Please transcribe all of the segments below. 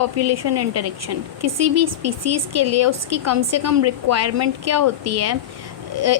Population interaction. किसी भी species के लिए उसकी कम से कम रिक्वायरमेंट क्या होती है,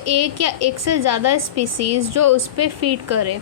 एक या एक से ज़्यादा स्पीसीज़ जो उस पर फीड करे।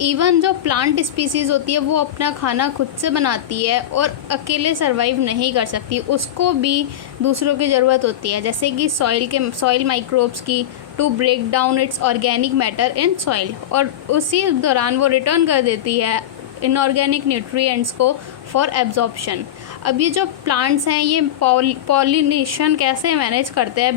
इवन जो प्लांट स्पीसीज़ होती है वो अपना खाना खुद से बनाती है और अकेले सर्वाइव नहीं कर सकती, उसको भी दूसरों की ज़रूरत होती है, जैसे कि सॉइल माइक्रोब्स की, to break down its organic matter in soil, और उसी दौरान वो रिटर्न कर देती है इनऑर्गेनिक न्यूट्रिएंट्स को फॉर एब्जॉर्प्शन। अब ये जो प्लांट्स हैं ये पॉलिनेशन कैसे मैनेज करते हैं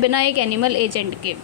बिना एक एनिमल एजेंट के।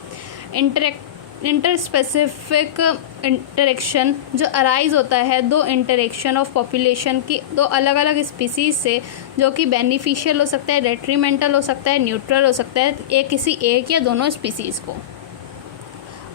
इंटरस्पेसिफिक इंटरेक्शन जो अराइज होता है दो इंटरेक्शन ऑफ पॉपुलेशन की, दो अलग अलग स्पीसीज से, जो कि बेनिफिशियल हो सकता है, डेट्रीमेंटल हो सकता है, न्यूट्रल हो सकता है, किसी एक या दोनों स्पीसीज़ को।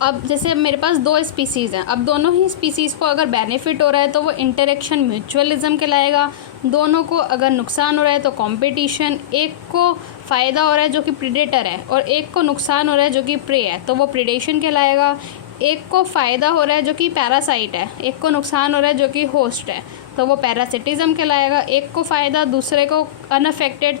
अब जैसे अब मेरे पास दो स्पीसीज़ हैं, अब दोनों ही स्पीसीज़ को अगर बेनिफिट हो रहा है तो वो इंटरेक्शन म्यूचुअलिज्म कहलाएगा। दोनों को अगर नुकसान हो रहा है तो कंपटीशन। एक को फ़ायदा हो रहा है जो कि प्रीडेटर है और एक को नुकसान हो रहा है जो कि प्रे है, तो वो प्रीडेशन कहलाएगा। एक को फ़ायदा हो रहा है जो कि पैरासाइट है, एक को नुकसान हो रहा है जो कि होस्ट है, तो वो पैरासिटिज़म कहलाएगा। एक को फ़ायदा दूसरे को अनअफेक्टेड,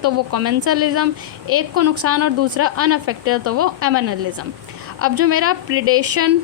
तो वो कमेंसलिज्म। एक को नुकसान और दूसरा अनअफेक्टेड, तो वो एमनलिज्म। अब जो मेरा प्रीडेशन,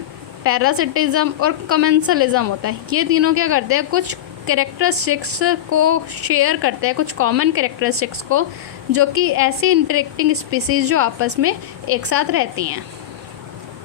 पैरासिटिज़म और कमेंसलिज्म होता है, ये तीनों क्या करते हैं, कुछ कैरेक्टरिस्टिक्स को शेयर करते हैं, कुछ कॉमन कैरेक्टरिस्टिक्स को, जो कि ऐसी इंटरेक्टिंग स्पीसीज़ जो आपस में एक साथ रहती हैं।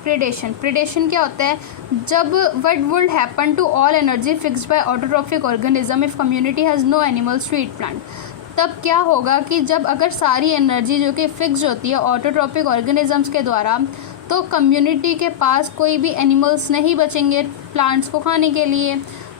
प्रीडेशन क्या होता है, जब what would happen to all energy fixed by autotrophic organism if community has no animals to eat plant. तब क्या होगा कि जब अगर सारी एनर्जी जो कि फिक्स्ड होती है ऑटोट्रॉफिक ऑर्गेनिजम्स के द्वारा, तो कम्युनिटी के पास कोई भी एनिमल्स नहीं बचेंगे प्लांट्स को खाने के लिए।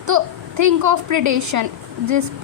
तो थिंक ऑफ प्रीडेशन,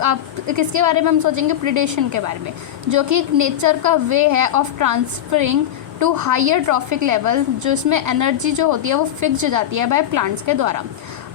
आप किसके बारे में हम सोचेंगे, प्रीडेशन के बारे में, जो कि एक नेचर का वे है of transferring to higher trophic level, जो इसमें एनर्जी जो होती है वो फिक्स हो जाती है बाय प्लांट्स के द्वारा।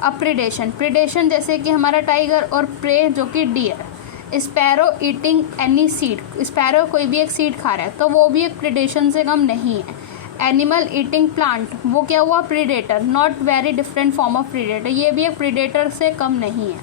अब प्रीडेशन जैसे कि हमारा टाइगर, और प्रे जो कि deer. Sparrow eating any seed, sparrow कोई भी एक सीड खा रहा है तो वो भी एक प्रीडेशन से कम नहीं है। एनिमल ईटिंग प्लांट, वो क्या हुआ, predator, not very different form of predator, ये भी एक प्रीडेटर से कम नहीं है।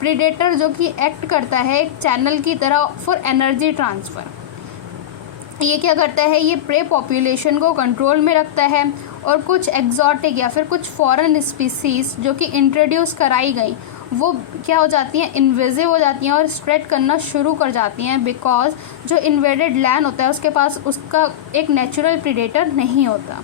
प्रीडेटर जो कि एक्ट करता है एक चैनल की तरह फॉर एनर्जी ट्रांसफ़र। ये क्या करता है, ये प्रे पॉपुलेशन को कंट्रोल में रखता है, और कुछ एग्जॉटिक या फिर कुछ फॉरेन स्पीसीज़ जो कि इंट्रोड्यूस कराई गई वो क्या हो जाती हैं, इन्वेजिव हो जाती हैं और स्प्रेड करना शुरू कर जाती हैं, बिकॉज जो इन्वेडेड लैंड होता है उसके पास उसका एक नेचुरल प्रीडेटर नहीं होता।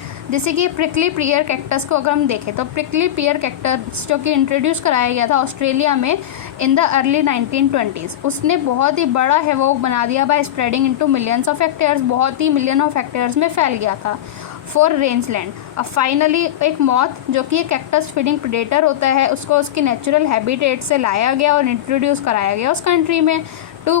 जैसे कि प्रिकली पियर कैक्टस को अगर हम देखें तो प्रिकली पियर कैक्टस जो कि इंट्रोड्यूस कराया गया था ऑस्ट्रेलिया में इन द अर्ली 1920s, उसने बहुत ही बड़ा हैवोक बना दिया by spreading into millions of hectares, बहुत ही मिलियन ऑफ हेक्टेयर्स में फैल गया था फॉर रेंजलैंड। अब फाइनली एक मॉथ जो कि एक कैक्टस फीडिंग प्रेडेटर होता है, उसको उसकी नेचुरल हैबिटेट से लाया गया और इंट्रोड्यूस कराया गया उस कंट्री में, to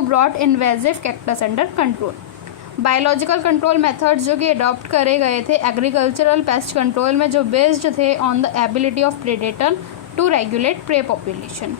brought invasive cactus under control. Biological control methods जो कि अडॉप्ट करे गए थे एग्रीकल्चरल पेस्ट कंट्रोल में, जो बेस्ड थे on the ability of predator to regulate prey population.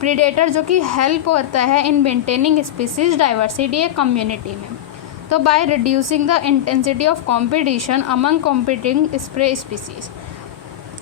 Predator जो कि हेल्प होता है इन मेंटेनिंग स्पीसीज डाइवर्सिटी एक कम्युनिटी में, तो by reducing the intensity of competition among competing prey species.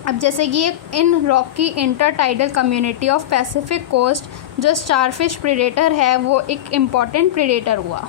अब जैसे कि एक in rocky intertidal community of Pacific coast, जो स्टारफिश प्रेडेटर है वो एक इम्पॉर्टेंट प्रेडेटर हुआ।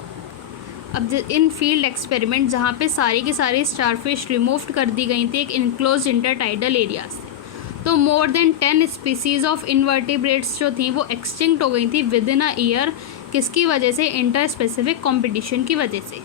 अब इन फील्ड एक्सपेरिमेंट जहाँ पे सारी की सारी स्टारफिश रिमूव कर दी गई थी एक इनक्लोज इंटरटाइडल एरिया से, तो more than 10 species of invertebrates जो थी वो एक्सटिंक्ट हो गई थी विद इन अ ईयर। किसकी वजह से, इंटर स्पेसिफिक कॉम्पिटिशन की वजह से।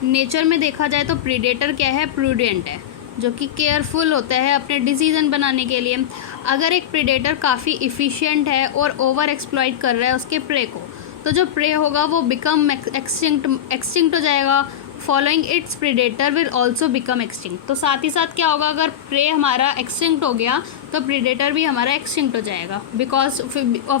नेचर में देखा जाए तो प्रीडेटर क्या है, प्रूडेंट है, जो कि केयरफुल होता है अपने डिसीजन बनाने के लिए। अगर एक प्रीडेटर काफ़ी इफ़िशियंट है और ओवर एक्सप्लॉइट कर रहा है उसके प्रे को, तो जो प्रे होगा वो बिकम एक्सटिंक्ट हो जाएगा। Following it's predator will also become extinct, तो साथ ही साथ क्या होगा, अगर प्रे हमारा एक्सटिंक्ट हो गया तो प्रीडेटर भी हमारा एक्सटिंक्ट हो जाएगा because of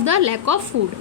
the lack of food.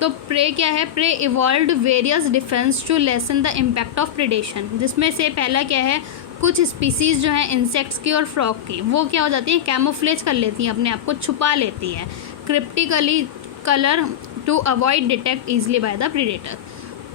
तो प्रे क्या है, prey evolved various defence to lessen the impact of predation, जिसमें से पहला क्या है, कुछ स्पीसीज़ जो हैं इंसेक्ट्स की और फ्रॉग की, वो क्या हो जाती हैं, कैमोफ्लेज कर लेती हैं, अपने आप को छुपा लेती हैं cryptically colour to avoid detect easily by the predator.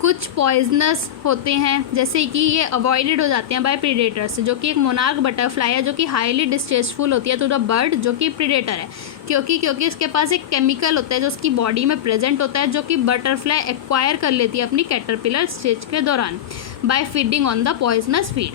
कुछ पॉइजनस होते हैं, जैसे कि ये अवॉइडेड हो जाते हैं बाय प्रीडेटर्स, जो कि एक मोनार्क बटरफ्लाई है जो कि हाईली डिस्ट्रेसफुल होती है टू द बर्ड जो कि प्रीडेटर है। क्योंकि इसके पास एक केमिकल होता है जो उसकी बॉडी में प्रेजेंट होता है, जो कि बटरफ्लाई एक्वायर कर लेती है अपनी कैटरपिलर स्टेज के दौरान by feeding on the poisonous feed.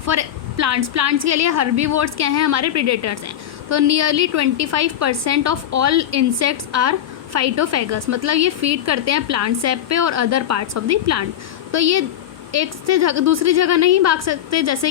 For plants के लिए हर्बीवोर्स क्या हैं, हमारे प्रेडेटर्स हैं। तो nearly 25% of all insects are phytophagous, मतलब ये फीड करते हैं प्लांट सेप पे और other parts of the plant. तो ये एक से दूसरी जगह नहीं भाग सकते, जैसे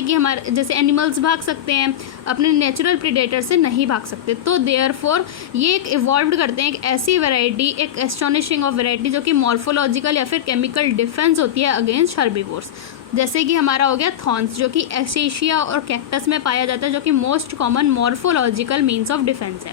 एनिमल्स भाग सकते हैं, अपने नेचुरल प्रेडेटर से नहीं भाग सकते। तो देयरफॉर ये एक इवॉल्व करते हैं एक ऐसी वैरायटी, एक एस्टोनिशिंग ऑफ वैरायटी जो कि मॉर्फोलॉजिकल या फिर केमिकल डिफेंस होती है अगेंस्ट हर्बीवोर्स। जैसे कि हमारा हो गया थॉर्न्स, जो कि एसेशिया और कैक्टस में पाया जाता है, जो कि most common morphological means of defence है।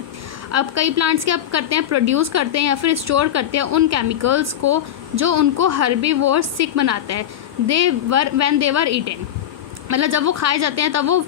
अब कई प्लांट्स क्या करते हैं, प्रोड्यूस करते हैं या फिर स्टोर करते हैं उन केमिकल्स को जो उनको हर्बीवोर्स सिक बनाता है। व्हेन दे वर ईटेन, मतलब जब वो खाए जाते हैं तब वो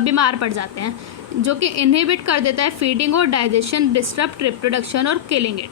बीमार पड़ जाते हैं, जो कि इनहिबिट कर देता है फीडिंग और डाइजेशन, डिस्टर्ब रिप्रोडक्शन और killing it.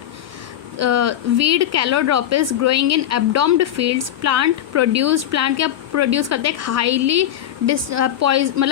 Weed Calotropis growing in abandoned fields, plant क्या प्रोड्यूस करते हैं,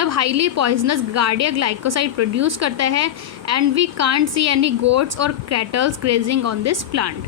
highly poisonous cardiac glycoside produce करता है। And we can't see any goats और cattles grazing on this plant.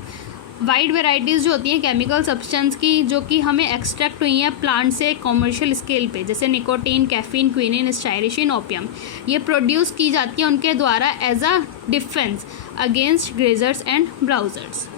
Wide varieties जो होती हैं केमिकल सब्सटेंस की, जो कि हमें एक्सट्रैक्ट हुई हैं प्लांट से कॉमर्शियल स्केल पे, जैसे nicotine, caffeine, quinine, strychnine, opium, ये प्रोड्यूस की जाती है उनके द्वारा as a defence against grazers and browsers.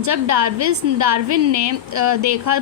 जब डार्विन ने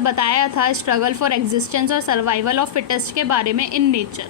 बताया था स्ट्रगल फॉर एग्जिस्टेंस और सर्वाइवल ऑफ फिटेस्ट के बारे में इन नेचर,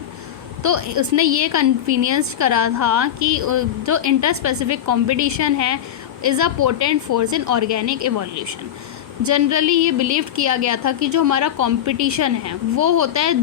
तो उसने ये कन्वीनियंस करा था कि जो इंटर स्पेसिफिक कॉम्पिटिशन है is a potent force in organic evolution. Generally ये बिलीव किया गया था कि जो हमारा कंपटीशन है वो होता है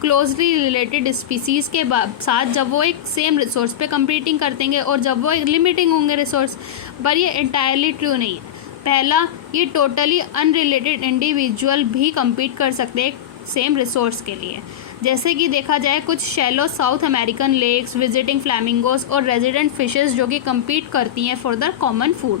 क्लोजली रिलेटेड स्पीसीज़ के साथ, जब वो एक सेम रिसोर्स पे कम्पीटिंग करतेंगे और जब वो एक लिमिटिंग होंगे रिसोर्स, पर ये इंटायरली ट्रू नहीं है। पहला, ये टोटली अनरिलेटेड इंडिविजुअल भी कम्पीट कर सकते हैं सेम रिसोर्स के लिए। जैसे कि देखा जाए कुछ shallow South American lakes, visiting flamingos और रेजिडेंट फिशेस जो कि कम्पीट करती हैं for the common food,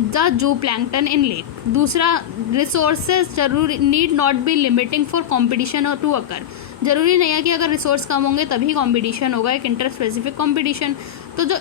the zooplankton in lake. दूसरा, रिसोर्सेज जरूरी need not be limiting for competition और टू अकर। ज़रूरी नहीं है कि अगर रिसोर्स कम होंगे तभी कंपटीशन होगा, एक इंटर स्पेसिफिक कंपटीशन। तो जो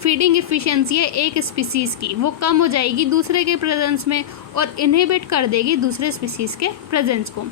फीडिंग इफ़िशियंसी है एक स्पीसीज़ की, वो कम हो जाएगी दूसरे के प्रेजेंस में और इनहिबिट कर देगी दूसरे स्पीसीज़ के प्रेजेंस को।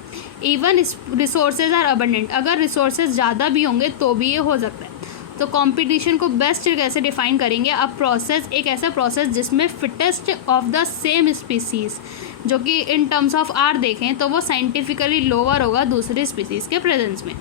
इवन रिसोर्सेज आर अबंडेंट, अगर रिसोर्सेज ज़्यादा भी होंगे तो भी ये हो सकता है। तो कंपटीशन को बेस्ट कैसे डिफाइन करेंगे, अब प्रोसेस, एक ऐसा प्रोसेस जिसमें fittest of the same species, जो कि इन टर्म्स ऑफ आर देखें तो वो साइंटिफिकली लोअर होगा दूसरे स्पीसीज़ के प्रेजेंस में।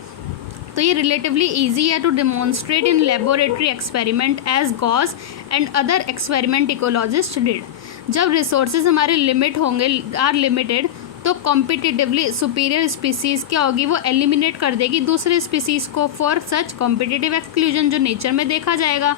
तो ये रिलेटिवली ईजी है to demonstrate in laboratory experiment as Gause and other experiment ecologist did. जब रिसोर्सेज हमारे लिमिटेड, तो कॉम्पिटिटिवली सुपीरियर स्पीसीज़ क्या होगी, वो एलिमिनेट कर देगी दूसरे स्पीसीज़ को। फॉर सच कॉम्पिटिटिव एक्सक्लूजन जो नेचर में देखा जाएगा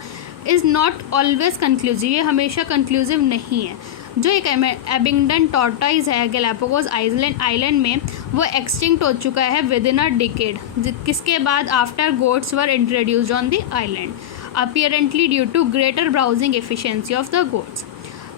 इज़ नॉट ऑलवेज कंक्लूसिव, ये हमेशा कंक्लूसिव नहीं है। जो एक एबिंगडन टॉर्टाइज है गैलापागोस आइलैंड में, वो एक्सटिंक्ट हो चुका है विद इन अ डिकेड, किसके बाद after goats were introduced on the island, apparently due to greater browsing efficiency of the goats.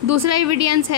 दूसरा एविडेंस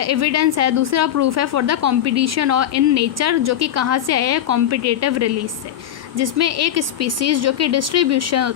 है, दूसरा प्रूफ है फॉर द कॉम्पिटिशन और इन नेचर, जो कि कहाँ से आया है, कॉम्पिटिटिव रिलीज से, जिसमें एक स्पीसीज़ जो कि डिस्ट्रीब्यूशन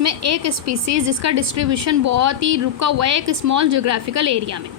में, एक स्पीसीज़ जिसका डिस्ट्रीब्यूशन बहुत ही रुका हुआ है एक स्मॉल जोग्राफिकल एरिया में,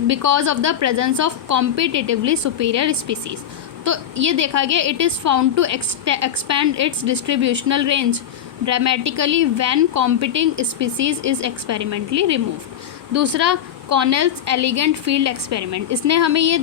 because of the presence of competitively superior species. तो ये देखा गया it is found to expand its distributional range dramatically when competing species is experimentally removed. दूसरा, कॉनेल्स एलिगेंट फील्ड एक्सपेरिमेंट, इसने हमें ये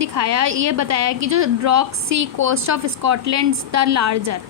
बताया कि जो rock sea coast of Scotland the larger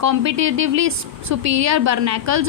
competitively superior barnacle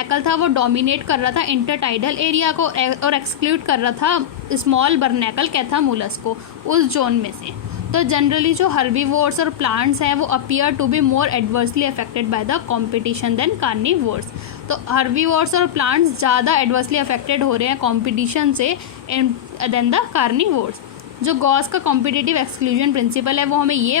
था वो डोमिनेट कर रहा था इंटरटाइडल एरिया को और एक्सक्लूड कर रहा था स्मॉल बर्नैकल कैथामुलस को उस जोन में से। तो जनरली जो हर्बीवोर्स और प्लांट्स हैं वो appear to be more adversely affected by the competition than carnivores. तो हर्बीवोर्स और प्लांट्स ज़्यादा एडवर्सली अफेक्टेड हो रहे हैं कॉम्पिटिशन से देन द कार्निवोर्स। जो गॉस का कॉम्पिटिटिव एक्सक्लूजन प्रिंसिपल है वो हमें ये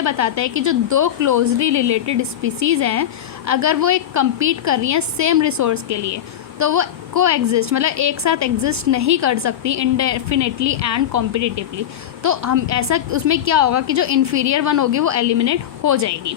बताता है कि जो दो क्लोजली रिलेटेड स्पीसीज़ हैं, अगर वो एक कम्पीट कर रही हैं सेम रिसोर्स के लिए, तो वो को एग्जिस्ट मतलब एक साथ एग्जिस्ट नहीं कर सकती इंडेफिनेटली एंड कॉम्पिटिटिवली। तो हम ऐसा उसमें क्या होगा कि जो इन्फीरियर वन होगी वो एलिमिनेट हो जाएगी।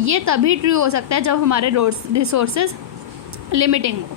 ये तभी ट्रू हो सकता है जब हमारे रिसोर्सेज लिमिटिंग हो।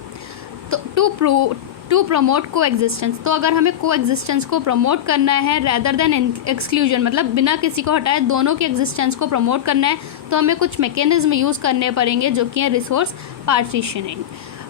तो टू प्रमोट को एग्जिस्टेंस, तो अगर हमें को एग्जिस्टेंस को प्रमोट करना है रैदर देन एक्सक्लूजन, मतलब बिना किसी को हटाए दोनों के एग्जिस्टेंस को प्रमोट करना है, तो हमें कुछ मैकेनिज्म यूज़ करने पड़ेंगे जो कि है रिसोर्स पार्टीशनिंग।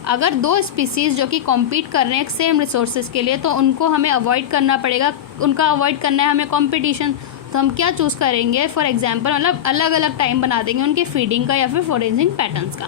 अगर दो स्पीसीज़ जो कि कॉम्पीट कर रहे हैं एक सेम रिसोर्सेज के लिए, तो उनको हमें अवॉइड करना पड़ेगा, उनका अवॉइड करना है हमें कॉम्पिटिशन। तो हम क्या चूज़ करेंगे, फॉर एग्जांपल मतलब अलग अलग टाइम बना देंगे उनके फीडिंग का या फिर फॉरेजिंग पैटर्न्स का।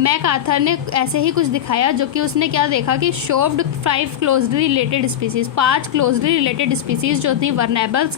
मैक आर्थर ने ऐसे ही कुछ दिखाया, जो कि उसने क्या देखा कि शोव्ड 5 closely related species, 5 closely related species जो थी वार्बल्स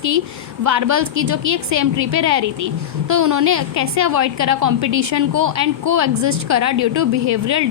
की जो कि एक सेम ट्री पे रह रही थी, तो उन्होंने कैसे अवॉइड करा कंपटीशन को एंड को एग्जिस्ट करा due to behavioural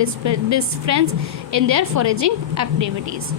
difference in their foraging activities.